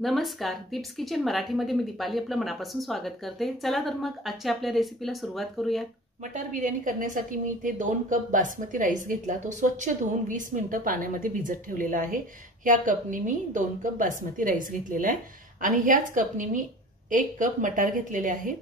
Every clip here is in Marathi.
नमस्कार, दीप्स किचन मराठीमध्ये मी दीपाली आपलं मनापासून स्वागत करते। चला तर मग आजच्या आपल्या रेसिपीला सुरुवात करूयात। मटार बिर्याणी करण्यासाठी मी इथे 2 कप बासमती राईस घेतला। तो स्वच्छ धुवून 20 मिनिटं पाण्यामध्ये भिजत ठेवलेला आहे। ह्या कपनी मी 2 कप बासमती राईस घेतलेला आहे आणि ह्याच कपनी मी 1 कप मटार घेतलेले आहेत।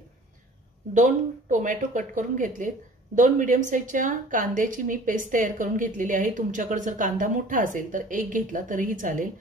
2 टोमॅटो कट करून घेतलेत। 2 मीडियम साइजच्या कांद्याची मी पेस्ट तयार करून घेतलेली आहे। तुमच्याकडे जर कांदा मोठा असेल तर 1 घेतला तरीही चालेल।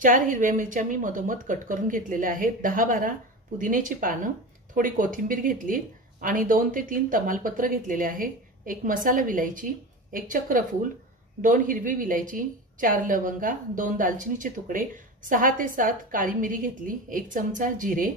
4 हिरव्या मिरच्या मी मधोमध कट करून घेतलेल्या आहेत। 10-12 पुदिन्याची पानं, थोडी कोथिंबीर घेतली आणि 2 ते 3 तमालपत्र घेतलेले आहे। 1 मसाला विलायची, 1 चक्रफूल, 2 हिरवी विलायची, 4 लवंगा, 2 दालचिनीचे तुकडे, 6 ते 7 काळी मिरी घेतली, 1 चमचा जिरे,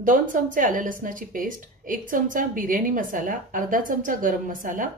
2 चमचे आलं लसणाची पेस्ट, 1 चमचा बिर्याणी मसाला, अर्धा चमचा गरम मसाला।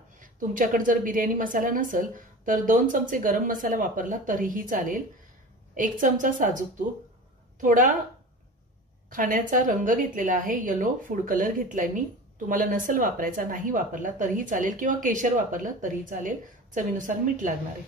तुमच्याकडे जर बिर्याणी मसाला नसेल तर 2 चमचे गरम मसाला वापरला तरीही चालेल। 1 चमचा साजूक तूप, थोडा खाण्याचा रंग घेतलेला आहे, येलो फूड कलर घेतलाय मी। तुम्हाला नसेल वापरायचा, नाही वापरला तरीही चालेल किंवा केशर वापरलं तरीही चालेल। चवीनुसार मीठ लागणार आहे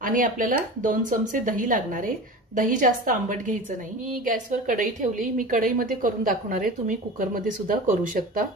आणि आपल्याला 2 चमचे दही लागणार आहे। दही जास्त आंबट घ्यायचं नाही। मी गॅसवर कढई ठेवली, मी कढईमध्ये करून दाखवणार आहे, तुम्ही कुकरमध्ये सुद्धा करू शकता।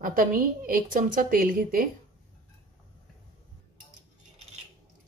आता मी 1 चमचा तेल घेते।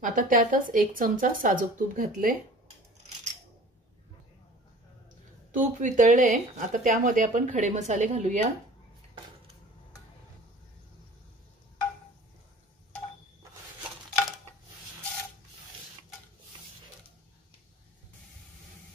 आता त्यातच 1 चमचा साजूक तूप घातले। तूप वितळले, आता त्यामध्ये आपण खडे मसाले घालूया।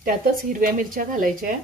त्यातच हिरव्या मिरच्या घालायच्या,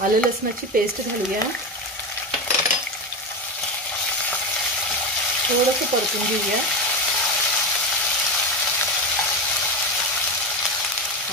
आलं लसणाची पेस्ट घालूया, थोडंसं परतून घेऊया।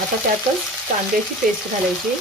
आता त्यातच कांद्याची पेस्ट घालायची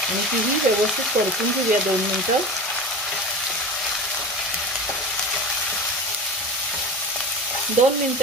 आणि तीही व्यवस्थित परतून घेऊया 2 मिनिटं।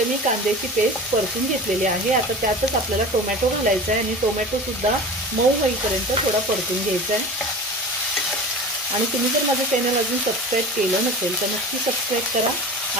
मी कांद्याची पेस्ट परतून घेतलेली आहे। आता त्यातच आपल्याला टोमॅटो घालायचा आहे आणि टोमॅटो सुद्धा मऊ होईपर्यंत थोडा परतून घ्यायचा आहे। आणि तुम्ही जर माझं चॅनल अजून सबस्क्राइब केलं नसेल तर नक्की सबस्क्राइब करा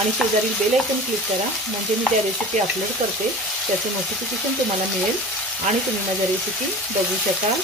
आणि शेजारील बेल आयकॉन क्लिक करा, म्हणजे मी ज्या रेसिपी अपलोड करते त्याचे नोटिफिकेशन तुम्हाला मिळेल आणि तुम्ही माझ्या रेसिपी बघू शकाल।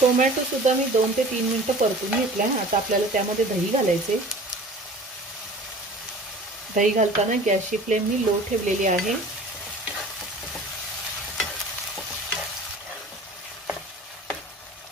टोमॅटो सुद्धा मी 2 ते 3 मिनिटं परतून घेतला। आता आपल्याला त्यामध्ये दही घालायचे। दही घालताना गॅसची फ्लेम मी लो ठेवलेली आहे।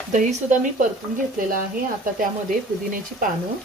दही सुद्धा मी परतून घेतलेला आहे। आता त्यामध्ये पुदिन्याची पानं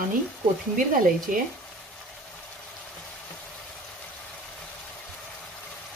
आणि कोथिंबीर घालायची आहे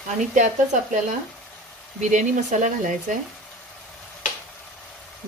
आणि त्यातच आपल्याला बिर्याणी मसाला घालायचा आहे,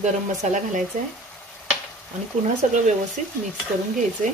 गरम मसाला घालायचा आहे आणि पुन्हा सगळं व्यवस्थित मिक्स करून घ्यायचे।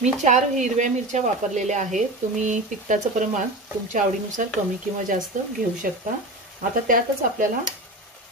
मी 4 हिरव्या मिरच्या वापरलेल्या आहेत। तुम्ही तिखटाचं प्रमाण तुमच्या आवडीनुसार कमी किंवा जास्त घेऊ शकता। आता त्यातच आपल्याला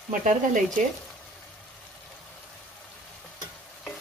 मटार घालायचे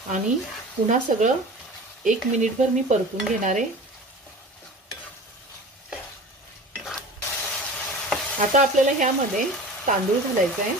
आणि पुन्हा सगळं 1 मिनिटभर मी परतून घेणार आहे। आता आपल्याला ह्यामध्ये तांदूळ घालायचे आहे।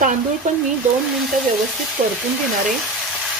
तांदूळ पण मी 2 मिनिटं व्यवस्थित परतून घेणार आहे।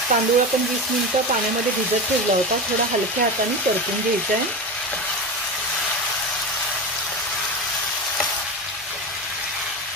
तांदूळ आपण 20 मिनिटं पाण्यामध्ये भिजत ठेवला होता, थोडा हलक्या हाताने परतून घ्यायचा आहे।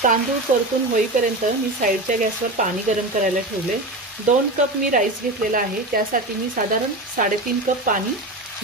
तांदूळ परतून होईपर्यंत मी साईडच्या गॅसवर पाणी गरम करायला ठेवले। 2 कप मी राईस घेतलेला आहे, त्यासाठी मी साधारण 3.5 कप पाणी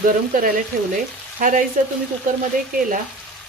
गरम करायला ठेवले। हा राईस जर तुम्ही कुकरमध्ये केला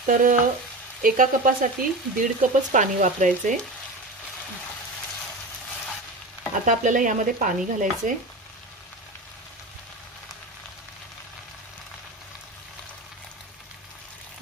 तर 1 कपासाठी 1.5 कपच पाणी वापरायचे। आता आपल्याला यामध्ये पाणी घालायचे।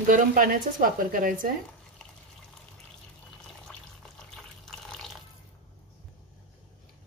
गरम पाण्याचाच वापर करायचा आहे।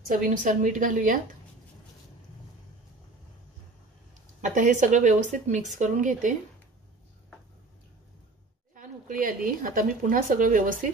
चवीनुसार मीठ घालूयात। आता हे सगळं व्यवस्थित मिक्स करून घेते। छान उकळी आली, आता मी पुन्हा सगळं व्यवस्थित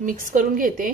मिक्स करून घेते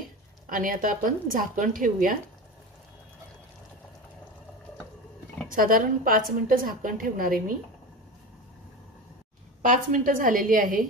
आणि आता आपण झाकण ठेवूया। साधारण 5 मिनिटं झाकण ठेवणार आहे मी। 5 मिनिटं झालेली आहे।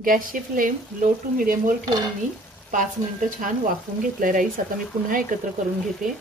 गॅसची फ्लेम लो टू मिडियमवर ठेवून मी 5 मिनिटं छान वाफवून घेतलाय राईस. आता मी पुन्हा एकत्र करून घेते.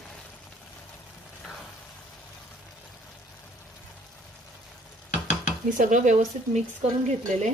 मी सगळं व्यवस्थित मिक्स करून घेतलेले.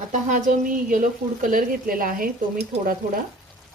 आता हा जो मी येलो फूड कलर घेतलेला आहे तो मी थोडा थोडा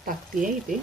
टाकतेय इथे.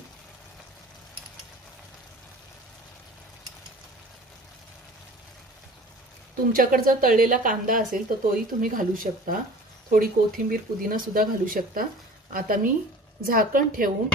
तुमच्याकडे जर तळलेला कांदा असेल तर तोही तुम्ही घालू शकता. थोडी कोथिंबीर पुदिना सुद्धा घालू शकता. आता मी झाकण ठेवून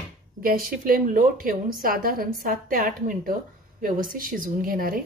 गॅसची फ्लेम लो ठेवून साधारण 7 ते 8 मिनिटं व्यवस्थित शिजवून घेणार आहे.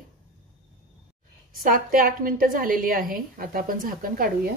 7 ते 8 मिनिटं झालेली आहे. आता आपण झाकण काढूया.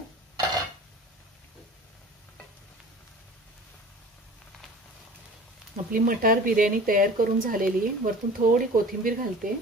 आपली मटार बिर्याणी तयार करून झालेली आहे. वरतून थोडी कोथिंबीर घालते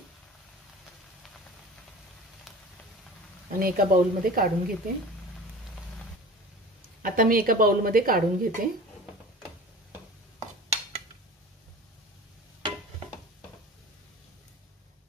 आणि एका बाउलमध्ये काढून घेते. आता मी एका बाउलमध्ये काढून घेते.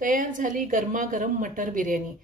तयार झाली गरमागरम मटर बिर्याणी.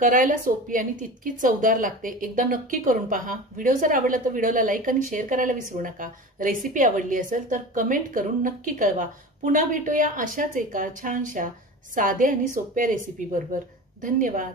करायला सोपी आणि तितकीच चवदार लागते. एकदा नक्की करून पहा. व्हिडिओ जर आवडला तर व्हिडिओला लाईक आणि शेअर करायला विसरू नका. रेसिपी आवडली असेल तर कमेंट करून नक्की कळवा. पुन्हा भेटूया अशाच एका छानशा साध्या आणि सोप्या रेसिपी बरोबर. धन्यवाद.